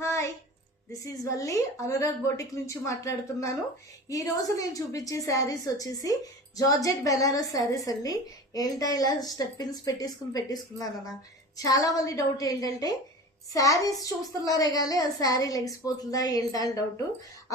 Hi, this is Valli Anurag boutique నుంచి మాట్లాడుతున్నాను. ఈరోజు నేను చూపించే శారీస్ వచ్చేసి జార్జెట్ బెనారస్ శారీస్ అండి. ఏంటో ఇలా స్టెప్పిన్స్ పెట్టేసుకున్నాను. చాలా మంది డౌట్ ఏంటంటే శారీస్ చూస్తున్నారే కానీ ఆ శారీ లెగిసిపోతుందా ఏంటా అని డౌట్.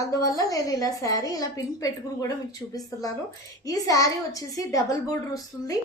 అందువల్ల నేను ఇలా శారీ ఇలా పిన్ పెట్టుకుని కూడా మీకు చూపిస్తున్నాను. ఈ శారీ వచ్చేసి డబుల్ బోర్డర్ వస్తుంది.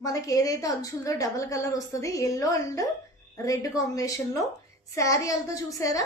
మనకి ఏదైతే అంచుందో డబుల్ కలర్ వస్తుంది, ఎల్లో అండ్ రెడ్ కాంబినేషన్లో. శారీ అంతా చూసారా?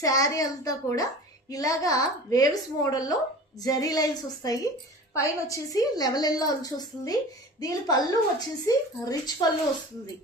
శారీ అంతా కూడా ఇలాగా వేవ్స్ మోడల్లో జరీ లైన్స్ వస్తాయి. పైన వచ్చేసి లెవెల్ ఎల్లో అంచు వస్తుంది. దీని పళ్ళు వచ్చేసి రిచ్ పళ్ళు వస్తుంది,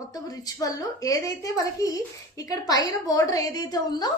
మొత్తం రిచ్ పళ్ళు. ఏదైతే మనకి ఇక్కడ పైన బోర్డర్ ఏదైతే ఉందో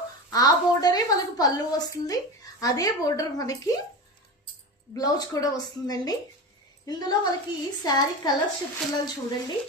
ఆ బోర్డరే మనకు పళ్ళు వస్తుంది. అదే బోర్డర్ మనకి బ్లౌజ్ కూడా వస్తుందండి. ఇందులో మనకి శారీ కలర్స్ చెప్తున్నాను చూడండి.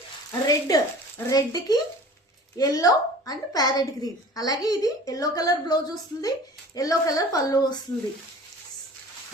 రెడ్కి ఎల్లో అండ్ ప్యారెట్ గ్రీన్. అలాగే ఇది ఎల్లో కలర్ బ్లౌజ్ వస్తుంది, ఎల్లో కలర్ పళ్ళు వస్తుంది.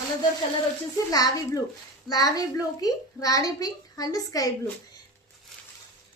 అనదర్ కలర్ వచ్చేసి నావీ బ్లూకి రాణి పింక్ అండ్ స్కై బ్లూ.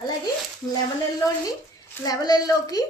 అలాగే లెమన్ ఎల్లోకి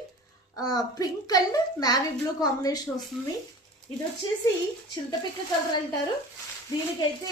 pink and navy blue combination వస్తుంది. ఇది వచ్చేసి చింతపిక్క కలర్ అంటారు. దీనికైతే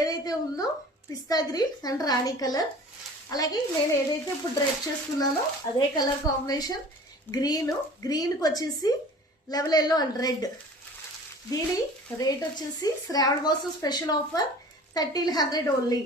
ఏదైతే ఉందో పిస్తా గ్రీన్ అండ్ రాణి కలర్. అలాగే నేను ఏదైతే ఇప్పుడు డ్రెస్ చేస్తున్నానో అదే కలర్ కాంబినేషన్ గ్రీన్కి వచ్చేసి లెవెల్ ఎల్లో అండ్ రెడ్. దీని రేట్ వచ్చేసి శ్రావణ మాసం స్పెషల్ ఆఫర్ 1300 ఓన్లీ.